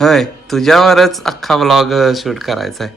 होय, तुझ्यावरच अख्खा vlog shoot करायचा आहे.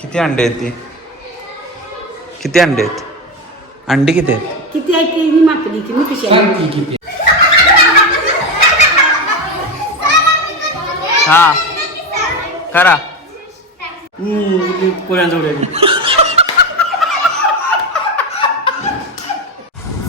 किती अंडे आहेत ती? किती अंडे आहेत? अंडी किती आहेत? किती आहे ती मापली की मी कशी हा करा.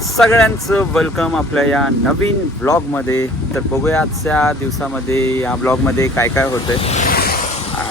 सगळ्यांचं वेलकम आपल्या या नवीन ब्लॉगमध्ये. तर बघूया आजच्या दिवसामध्ये या ब्लॉगमध्ये काय काय होतं आहे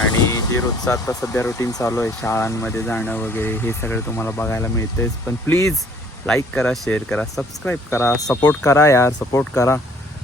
आणि जे रोजचं आता सध्या रुटीन चालू आहे, शाळांमध्ये जाणं वगैरे हे सगळं तुम्हाला बघायला मिळतेच. पण प्लीज लाईक करा, शेअर करा, सबस्क्राईब करा, सपोर्ट करा यार, सपोर्ट करा.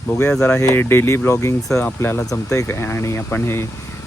बघूया जरा हे डेली ब्लॉगिंगचं आपल्याला जमतं आहे काय आणि आपण हे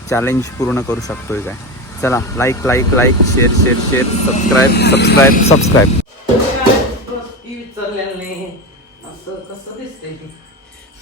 चॅलेंज पूर्ण करू शकतो आहे काय. चला like like like, share share share, subscribe subscribe subscribe.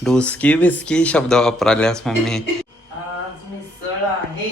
डोसकी बिस्की शब्द वापराल्यास मम्मी. आज मिसळ आहे.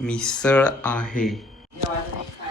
मिसळ आहे,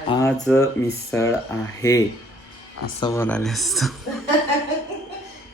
आज मिसळ आहे असं बोलायलास तू.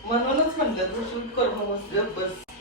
म्हणूनच म्हटलं तू शूट करू बस.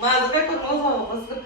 माझं काय करू बस.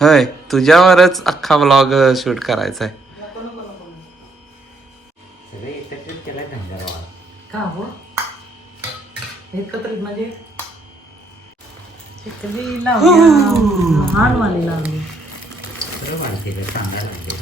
होय, तुझ्यावरच अख्खा व्लॉग शूट करायचा आहे. नको नको नको. का हो एकत्रित म्हणजे लहान वाले लागले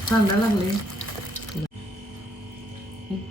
सांगा लागले.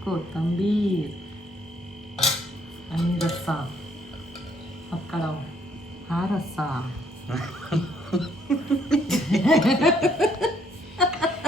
कोथिंबीर आणि रस्सा पक्का हा रस्सा.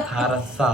हा रस्सा.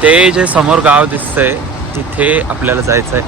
ते जे समोर गाव दिसतंय तिथे आपल्याला जायचं आहे,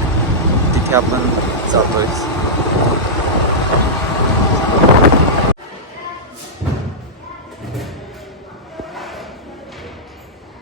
तिथे आपण जातोय.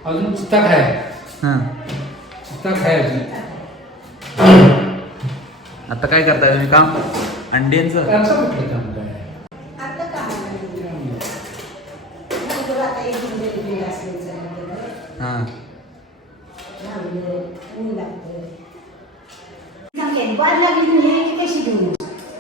अजून चित्ता खाय. हां, चित्ता खाय अजून. आता काय करताय तुम्ही काम? अंड्यांचं आता कुठलं काम काय? हां.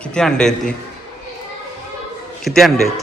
किती अंडे आहेत ती? किती अंडे आहेत?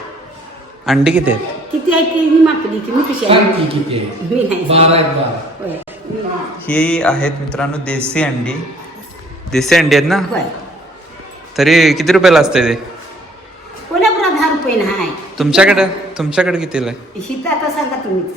अंडी किती आहेत? किती आहे ती मापली की मी कशी सांग की किती आहे? मी नाही 12 आहेत 12. ही आहेत मित्रांनो देसी अंडी. देसी अंडी आहेत ना? होय. तरी किती रुपयाला असते ते? कोल्हापुरात 10 रुपये नाही. तुमच्याकडे कितीला आहे? हिथं आता सांगा तुम्हीच.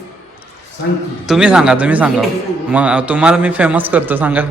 सांग की. तुम्ही सांगा, तुम्ही सांगा. मग तुम्हाला मी फेमस करतो, सांगा.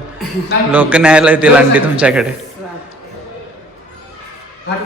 लोक न्यायला येतील अंडी तुमच्याकडे. 8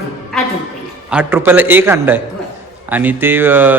रुपये. 8 रुपयाला एक अंडा आहे होय. आणि ते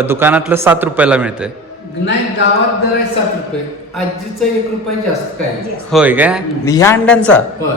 दुकानातलं 7 रुपयाला मिळतंय. नाही, गावात दर आहे 7 रुपये. आजीचं 1 रुपये जास्त काय. होय काय? ह्या अंड्यांचा होय.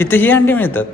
इथे ही अंडी मिळतात.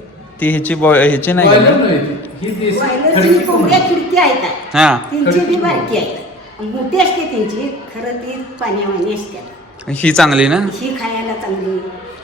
ती ह्याची नाही बॉयलर का? नाही ती. ही देशी बॉयलरची खडकी कोंबड्या खिडकी आहेत. हा, त्यांची बी बारकी आहेत. मोठी असते त्यांची, खरं ती पाण्यावाणी असते. ही चांगली ना? ही खायला चांगली,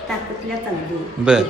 ताकदला चांगली. बर.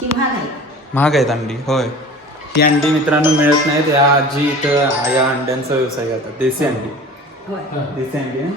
ही महाग आहे. महाग आहेत अंडी. होय, ही अंडी मित्रांनो मिळत नाहीत. या आजी इथं या अंड्यांचा व्यवसाय करतात. देसी अंडी. होय. देसी अंडी ना?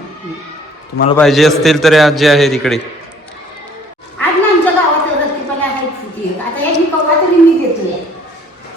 तुम्हाला पाहिजे असतील तर या आजी आहेत इकडे. आज ना आमच्या गावात रक्तीपाला आहे फुटी. आता एक मी कवा तरी मी देतोय,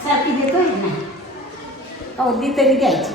सारखी देतोय नाही, अवधी तरी द्यायची.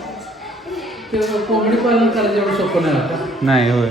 कोंबडी पालन करायचं एवढं सोपं नाही आता. नाही. होय.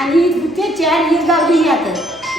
आणि ते 4 ही गावली ही आता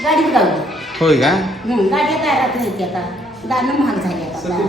गाडीत गावली. होय का? गाड्या दारात नाही आता, दाणं महाग झाले आता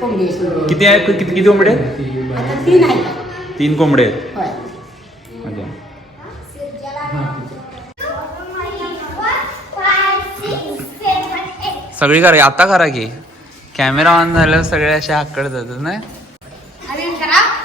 कोंबडी. किती आहेत? किती कोंबडे आहेत? आता 3 आहेत. 3 कोंबडे आहेत. होय. अच्छा. सगळी करा आता, करा की कॅमेरा ऑन झाल्यावर सगळे असे हाकडे जातात ना.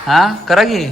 हा करा की.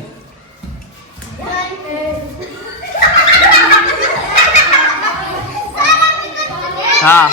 हा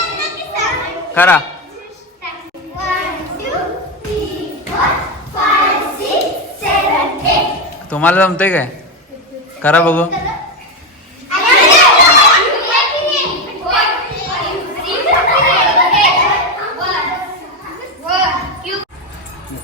करा. 1 2 3 4 5 6 7 8. तुम्हाला जमतंय काय? करा बघू.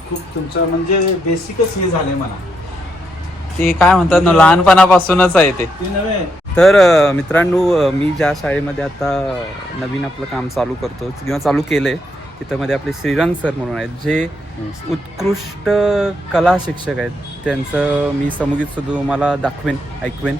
खूप तुमचं म्हणजे बेसिकच हे झाले मला ते काय म्हणतात ना, लहानपणापासूनच आहे ते. ते नव्हे. तर मित्रांनो, मी ज्या शाळेमध्ये आता नवीन आपलं काम चालू करतो किंवा चालू केलं आहे, तिथं मध्ये आपले श्रीरंग सर म्हणून आहेत, जे उत्कृष्ट कला शिक्षक आहेत. त्यांचं मी समुगीतसुद्धा तुम्हाला दाखवेन, ऐकवेन.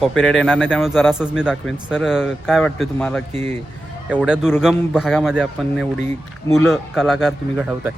कॉपीराईट येणार नाही त्यामुळे जरासंच मी दाखवेन. सर, काय वाटतं तुम्हाला की एवढ्या दुर्गम भागामध्ये आपण एवढी मुलं कलाकार तुम्ही घडवताय?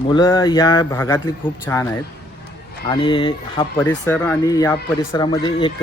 मुलं या भागातली खूप छान आहेत आणि हा परिसर आणि या परिसरामध्ये एक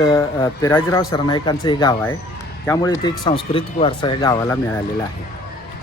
पिराजीराव सरनाईकांचं हे गाव आहे, त्यामुळे इथे एक सांस्कृतिक वारसा या गावाला मिळालेला आहे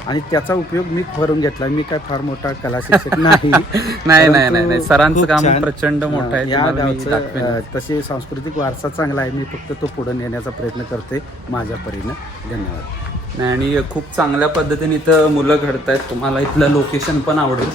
आणि त्याचा उपयोग मी करून घेतला. मी काय फार मोठा कला शिक्षक नाही. नाही नाही नाही नाही, सरांचं खूप काम छान. प्रचंड मोठं आहे. या तुम्हाला मी गावचं दाखवेन. तसे सांस्कृतिक वारसा चांगला आहे. मी फक्त तो पुढे नेण्याचा प्रयत्न करते माझ्या परीनं. धन्यवाद. नाही, आणि खूप चांगल्या पद्धतीने इथं मुलं घडत आहेत. तुम्हाला इथलं लोकेशन पण आवडेल.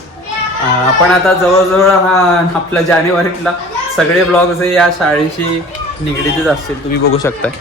आपण आता जवळजवळ आपल्या जानेवारीतला सगळे ब्लॉग्स हे या शाळेशी निगडीतच असतील, तुम्ही बघू शकताय.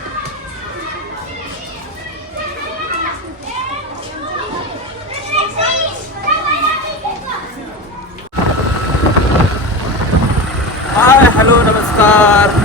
हाय, हॅलो, नमस्कार.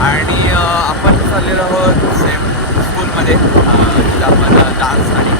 आणि आपण चाललेलो आहोत सेम स्कूलमध्ये, जिथं आपण डान्स आणि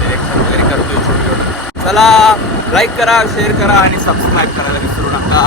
डिरेक्शन वगैरे करतोय छोटे. चला, लाईक करा, शेअर करा आणि सबस्क्राईब करायला विसरू नका.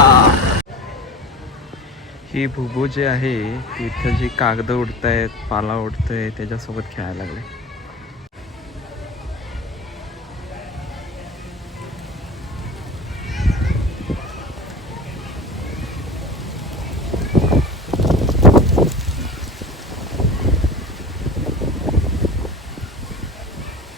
ही भुबू जे आहे तिथं जी कागद उडत आहेत, पाला उडतंय, त्याच्यासोबत खेळायला लागले.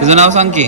तुझं नाव सांग की.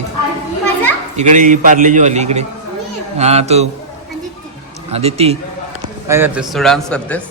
इकडे ही पार्लेजी वाली इकडे. हा, तू आदिती. काय करतेस तू? डान्स करतेस?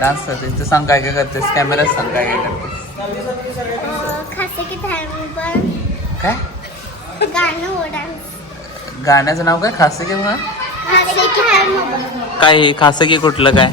डान्स करतेस तर सांग काय काय करतेस. कॅमेरात सांग काय काय करतेस. काय गाण्याचं नाव काय? खासे की म्हणा. काय हे खासे की कुठलं काय?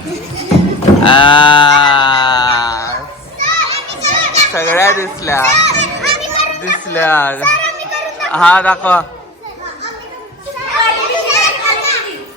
सगळ्या दिसल्या. हा, दाखवा.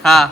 हा,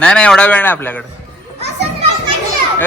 नाही नाही, एवढा वेळ नाही आपल्याकडे.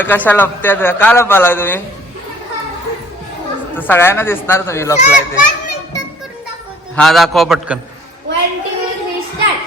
कशा लपत्यात? का लपाला तुम्ही? तर सगळ्यांना दिसणार तुम्ही लपलाय ते. हा, दाखवा पटकन. 1 2 3 स्टार्ट.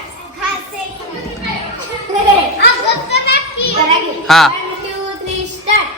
हा. 1 2 3 स्टार्ट.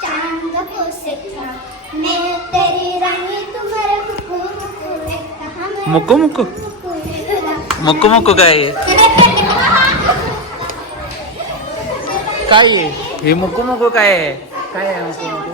चांद को सिक्का मैं तेरी रानी तुम्हारे मुक्कू मुक्कू मुक्कू मुक्कू काय आहे? काय आहे हे मुक्कू मुक्कू? काय आहे? काय आहे मुक्कू मुक्कू?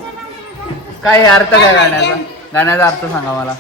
काय आहे अर्थ? काय गाण्याचा? गाण्याचा अर्थ सांगा मला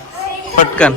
पटकन.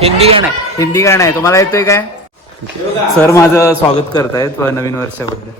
हिंदी गाणं आहे. हिंदी गाणं आहे. तुम्हाला येतोय काय? सर माझं स्वागत करतायत नवीन वर्षाबद्दल.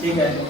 ठीक आहे.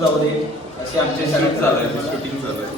जाऊ दे अशी आमच्या शाळेत चालू आहे. शूटिंग चालू आहे.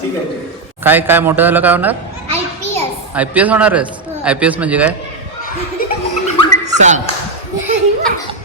ठीक आहे. काय काय मोठं झालं काय होणार? IPS. IPS होणारच. IPS म्हणजे काय सांग?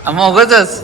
मग उगाचच.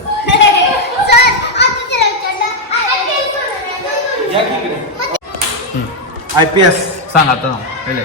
IPS सांग आता पहिले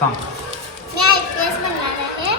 सांग. मी IPS बनणार आहे.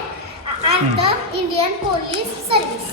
Indian police service.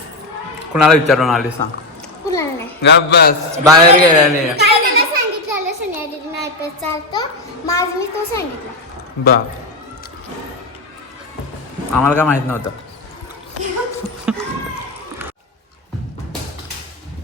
कुणाला विचारून आली सांग. कुणाला नाही. गप बस, बाहेर गेल्याने. काल त्याला सांगितलं सोनिया नाही तर चालतं. माझ मी तो सांगितलं. बा आम्हाला काय माहित नव्हतं.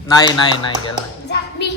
नाही नाही नाही गेलं नाही. जा, बी.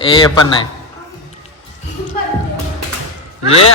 ए पण नाही ये.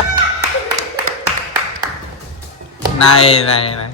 नाही नाही नाही.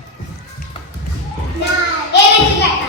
ए, रंगी काटा.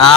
हा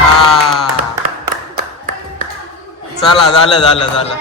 हा. चला झालं झालं झालं.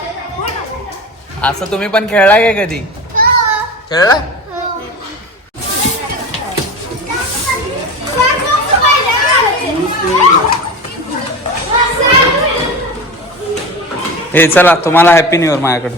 असं तुम्ही पण खेळला काय कधी? खेळला? हे चला तुम्हाला हॅपी न्यू इयर माझ्याकडे.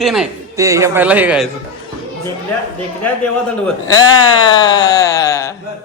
ते नाही ते हे पहिला हे गायचं.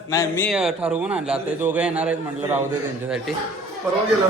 नाही मी ठरवून आणलं. आता दोघं येणार आहेत म्हटलं राहू दे त्यांच्यासाठी. परवा गेला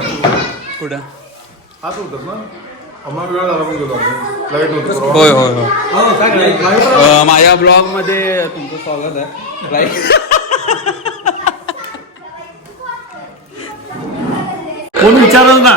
कुठं? हाच होतं ना आम्हाला वेळ झाला पण गेलो आम्ही लाईट होतं होय होय होय. माझ्या ब्लॉग मध्ये तुमचं स्वागत आहे. लाईक कोण विचारलं ना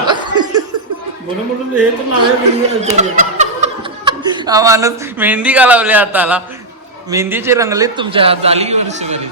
म्हणून म्हणून हे तर नाव हा माणूस मेहंदी का लावली हाताला? मेहंदीचे रंगलेत तुमच्या हात. झाली की वर्ष बरी.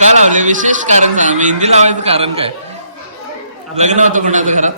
का लावले? विशेष कारण सांगा. मेहंदी लावायचं कारण काय? लग्न होतं कोणाचं घरात?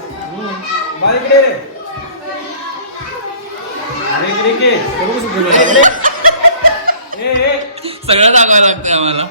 सगळं दाखवायला लागतंय आम्हाला.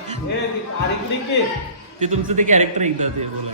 ते तुमचं ते कॅरेक्टर एकदा ते बोला.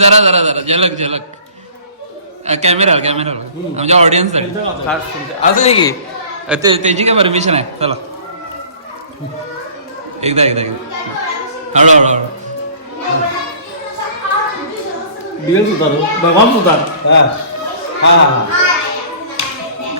जरा जरा जरा झलक झलक. कॅमेरा आमच्या ऑडियन्स असं नाही की त्याची काय परमिशन आहे. चला एकदा हळू हळू हळू. बिल सुधार भगवान सुधार.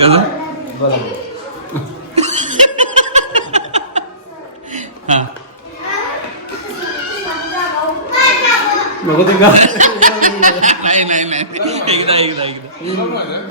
कसं? हा नको ते का नाही नाही नाही एकदा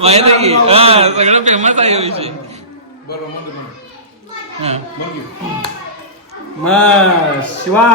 माहित आहे की हा सगळं फेमस आहे विषय. हा मग शिवा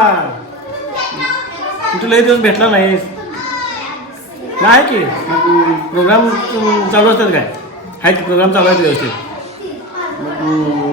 कुठे लय दिवस भेटला नाहीस. नाही की प्रोग्राम चालू असतात काय? आहेत प्रोग्राम चालू आहेत व्यवस्थित.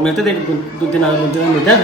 मिळतात एक दोन तीन मिळतात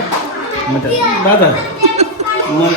बाजार. मग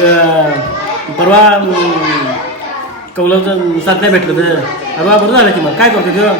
परवा कौलाचं साथ नाही भेटलं तर अरे बरं झालं की मग काय करतो तुझं?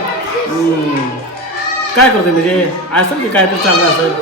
काय करतो म्हणजे असं की काय तर चांगलं असेल.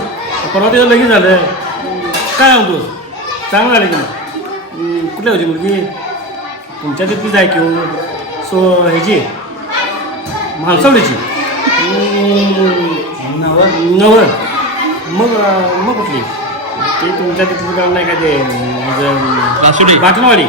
परवा तिथं लगेच झालं. काय म्हणतोस? चांगलं झालं की मग. कुठल्या होती मुलगी? तुमच्या तिथलीच आहे की सो ह्याची म्हालसावडीची. नवं मग कुठली? ते तुमच्या तिथलं गाव नाही का ते बाटणवाडी.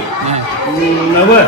नवं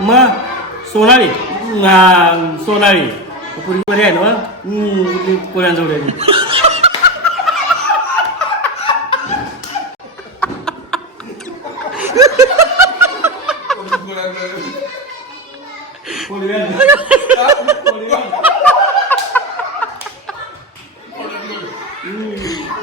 मग सोनाळी. सोनाळी पुरी बरी आहे ना कुठली पोऱ्यांजवळ.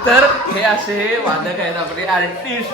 तर हे असे वादक आहेत आपले आर्टिस्ट.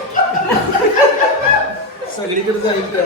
सगळीकडे जायचं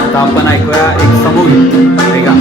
आता आपण ऐकूया एक समूह ऐका.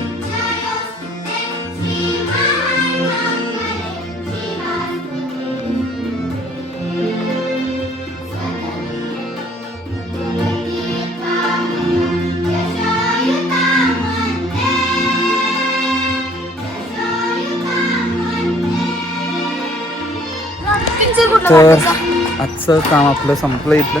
पेन्सिल कुठलं तर वाटायचं? आजचं काम आपलं संपलं इथलं.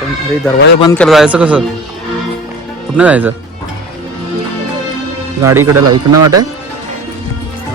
पण अरे दरवाजा बंद केला, जायचं कसं? कुठनं जायचं? गाडी इकडे इकडनं वाटत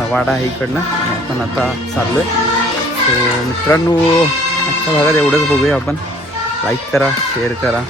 वाडा आहे इकडनं. आपण आता चाललोय. सो मित्रांनो, आजच्या भागात एवढंच बघूया आपण. लाईक करा, शेअर करा,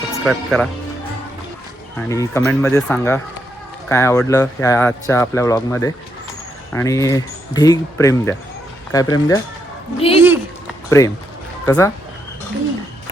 सबस्क्राईब करा आणि कमेंटमध्ये सांगा काय आवडलं या आजच्या आपल्या व्लॉगमध्ये. आणि ढीग प्रेम द्या. काय प्रेम द्या? प्रेम. कसा?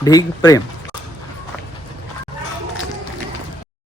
ढीग प्रेम.